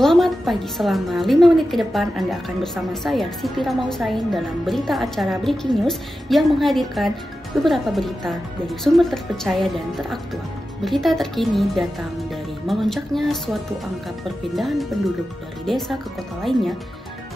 Selamat pagi, selama 5 menit ke depan Anda akan bersama saya, Siti Ramausain, dalam berita acara Breaking News yang menghadirkan beberapa berita dari sumber terpercaya dan teraktual. Berita terkini datang dari melonjaknya suatu angka perpindahan penduduk dari desa ke kota lainnya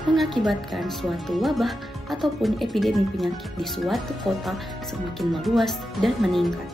mengakibatkan suatu wabah ataupun epidemi penyakit di suatu kota semakin meluas dan meningkat.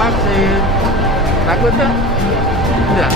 Vaksin takut tak? Enggak.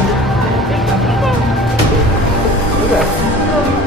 Udah.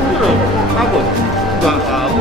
Belum. Takut. Enggak tahu.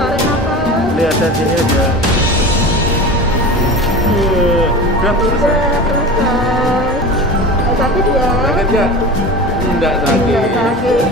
Tarik nafas. Lihat dari sini aja. Udah selesai. Sakit ya? Sakit ya? Enggak sakit. Enggak sakit.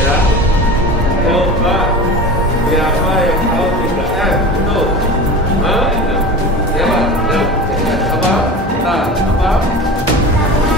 Ya, coba siapa yang tahu 3M itu? Hah? Siapa? Ya, apa? Nah, apa?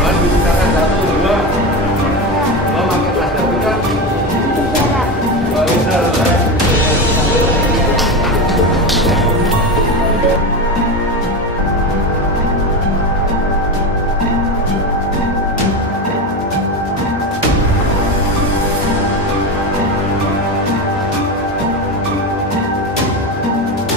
Kan bicarakan 1, 2. Mau pakai masker bukan? Oh, bisa lah.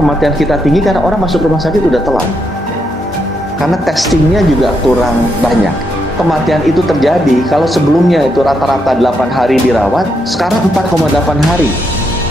Kematian kita tinggi karena orang masuk rumah sakit udah telat. Karena testingnya juga kurang banyak. Kematian itu terjadi kalau sebelumnya itu rata-rata 8 hari dirawat, sekarang 4,8 hari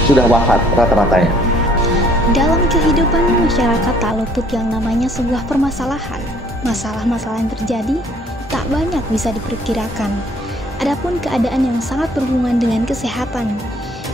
sudah wafat rata-ratanya. Dalam kehidupan masyarakat tak luput yang namanya sebuah permasalahan. Masalah-masalah yang terjadi tak banyak bisa diperkirakan. Adapun keadaan yang sangat berhubungan dengan kesehatan.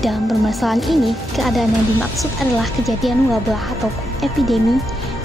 Dalam permasalahan ini, keadaan yang dimaksud adalah kejadian wabah atau epidemi,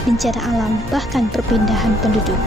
bencana alam, bahkan perpindahan penduduk.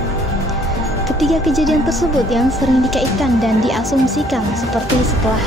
Ketiga kejadian tersebut yang sering dikaitkan dan diasumsikan seperti setelah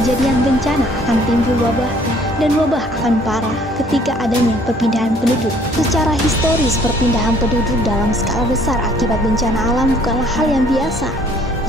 kejadian bencana akan timbul wabah dan wabah akan parah ketika adanya perpindahan penduduk. Secara historis, perpindahan penduduk dalam skala besar akibat bencana alam bukanlah hal yang biasa,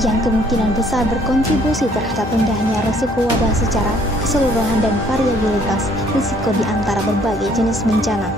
yang kemungkinan besar berkontribusi terhadap rendahnya risiko wabah secara keseluruhan dan variabilitas risiko di antara berbagai jenis bencana.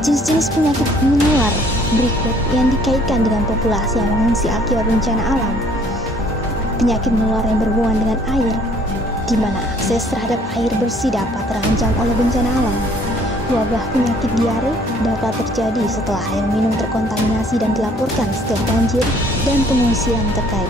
Jenis-jenis penyakit menular berikut yang dikaitkan dengan populasi yang mengungsi akibat bencana alam. Penyakit menular yang berhubungan dengan air, di mana akses terhadap air bersih dapat terancam oleh bencana alam. Wabah penyakit diare dapat terjadi setelah air minum terkontaminasi dan dilaporkan setelah banjir dan pengungsian terkait.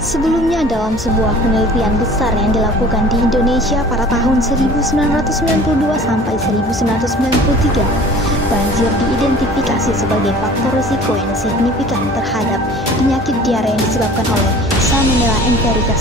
Sebelumnya, dalam sebuah penelitian besar yang dilakukan di Indonesia pada tahun 1992 sampai 1993, banjir diidentifikasi sebagai faktor risiko yang signifikan terhadap penyakit diare yang disebabkan oleh Salmonella enterica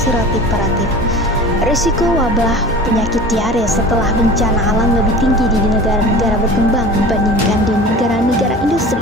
paratif. Risiko wabah penyakit diare setelah bencana alam lebih tinggi di negara-negara berkembang dibandingkan di negara-negara industri.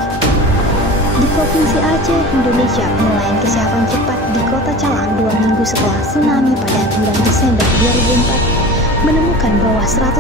Di Provinsi Aceh, Indonesia, penilaian kesehatan cepat di Kota Calang 2 minggu setelah tsunami pada bulan Desember 2004 menemukan bahwa 100%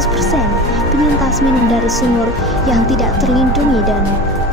penyintas minum dari sumur yang tidak terlindungi dan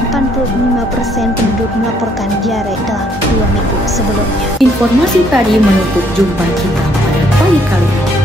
45% penduduk melaporkan diare dalam 2 minggu sebelumnya. Informasi tadi menutup jumpa kita pada pagi kali ini.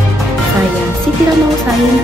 Saya Siti Ramausain,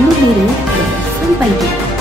undur diri dan sampai jumpa.